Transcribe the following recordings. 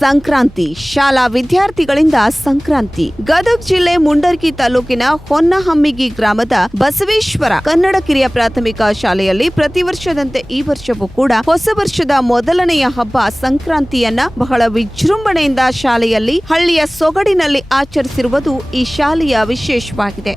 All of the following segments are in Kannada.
ಸಂಕ್ರಾಂತಿ ಶಾಲಾ ವಿದ್ಯಾರ್ಥಿಗಳಿಂದ ಸಂಕ್ರಾಂತಿ. ಗದಗ ಜಿಲ್ಲೆ ಮುಂಡರ್ಗಿ ತಾಲೂಕಿನ ಹೊನ್ನಹಮ್ಮಿಗಿ ಗ್ರಾಮದ ಬಸವೇಶ್ವರ ಕನ್ನಡ ಕಿರಿಯ ಪ್ರಾಥಮಿಕ ಶಾಲೆಯಲ್ಲಿ ಪ್ರತಿ ವರ್ಷದಂತೆ ಈ ವರ್ಷವೂ ಕೂಡ ಹೊಸ ವರ್ಷದ ಮೊದಲನೆಯ ಹಬ್ಬ ಸಂಕ್ರಾಂತಿಯನ್ನ ಬಹಳ ವಿಜೃಂಭಣೆಯಿಂದ ಶಾಲೆಯಲ್ಲಿ ಹಳ್ಳಿಯ ಸೊಗಡಿನಲ್ಲಿ ಆಚರಿಸಿರುವುದು ಈ ಶಾಲೆಯ ವಿಶೇಷವಾಗಿದೆ.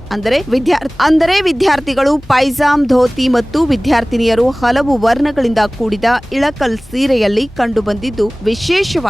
ಅಂದರೆ ವಿದ್ಯಾರ್ಥಿಗಳು ಪೈಜಾಮ್, ಧೋತಿ ಮತ್ತು ವಿದ್ಯಾರ್ಥಿನಿಯರು ಹಲವು ವರ್ಣಗಳಿಂದ ಕೂಡಿದ ಇಳಕಲ್ ಸೀರೆಯಲ್ಲಿ ಕಂಡು ಬಂದಿದ್ದು ವಿಶೇಷವಾಗಿತ್ತು.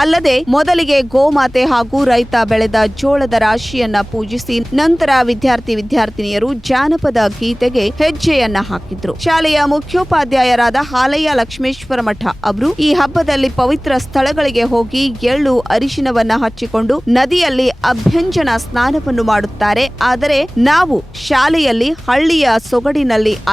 ಅಲ್ಲದೆ ಮೊದಲಿಗೆ ಗೋಮಾತೆ ಹಾಗೂ ರೈತ ಬೆಳೆದ ಜೋಳದ ರಾಶಿಯನ್ನ ಪೂಜಿಸಿ ನಂತರ ವಿದ್ಯಾರ್ಥಿನಿಯರು ಜಾನಪದ ಗೀತೆಗೆ ಹೆಜ್ಜೆಯನ್ನ ಹಾಕಿದ್ರು. ಶಾಲೆಯ ಮುಖ್ಯೋಪಾಧ್ಯಾಯರಾದ ಹಾಲಯ್ಯ ಲಕ್ಷ್ಮೇಶ್ವರ ಮಠ ಅವರು ಈ ಹಬ್ಬದಲ್ಲಿ ಪವಿತ್ರ ಸ್ಥಳಗಳಿಗೆ ಹೋಗಿ ಎಳ್ಳು ಅರಿಶಿನವನ್ನ ಹಚ್ಚಿಕೊಂಡು ನದಿಯಲ್ಲಿ ಅಭ್ಯಂಜನ ಸ್ನಾನವನ್ನು ಮಾಡುತ್ತಾರೆ. ಆದರೆ ನಾವು ಶಾಲೆಯಲ್ಲಿ ಹಳ್ಳಿಯ ಸೊಗಡಿನಲ್ಲಿ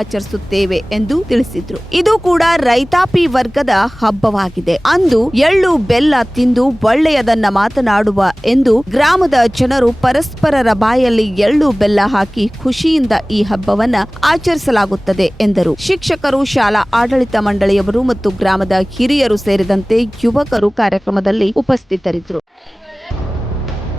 ಆಚರಿಸುತ್ತೇವೆ ಎಂದು ತಿಳಿಸಿದ್ರು. ಇದು ಕೂಡ ರೈತಾಪಿ ವರ್ಗದ ಹಬ್ಬವಾಗಿದೆ. ಅಂದು ಎಳ್ಳು ಬೆಲ್ಲ ತಿಂದು ಒಳ್ಳೆಯದನ್ನ ಮಾತನಾಡುವ ಎಂದು ಗ್ರಾಮದ ಜನರು ಪರಸ್ಪರರ ಬಾಯಲ್ಲಿ ಎಳ್ಳು ಬೆಲ್ಲ ಹಾಕಿ ಖುಷಿಯಿಂದ ಈ ಹಬ್ಬವನ್ನ ಆಚರಿಸಲಾಗುತ್ತದೆ ಎಂದರು. ಶಿಕ್ಷಕರು, ಶಾಲಾ ಆಡಳಿತ ಮಂಡಳಿಯವರು ಮತ್ತು ಗ್ರಾಮದ ಹಿರಿಯರು ಸೇರಿದಂತೆ ಯುವಕರು ಕಾರ್ಯಕ್ರಮದಲ್ಲಿ ಉಪಸ್ಥಿತರಿದ್ದರು.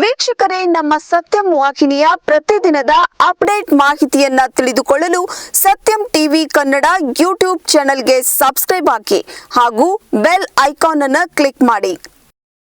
ವೀಕ್ಷಕರೇ, ನಮ್ಮ ಸತ್ಯಂ ವಾಹಿನಿಯ ಪ್ರತಿದಿನದ ಅಪ್ಡೇಟ್ ಮಾಹಿತಿಯನ್ನ ತಿಳಿದುಕೊಳ್ಳಲು ಸತ್ಯಂ ಟಿವಿ ಕನ್ನಡ ಯೂಟ್ಯೂಬ್ ಚಾನೆಲ್ಗೆ ಸಬ್ಸ್ಕ್ರೈಬ್ ಹಾಕಿ ಹಾಗೂ ಬೆಲ್ ಐಕಾನ್ ಅನ್ನು ಕ್ಲಿಕ್ ಮಾಡಿ.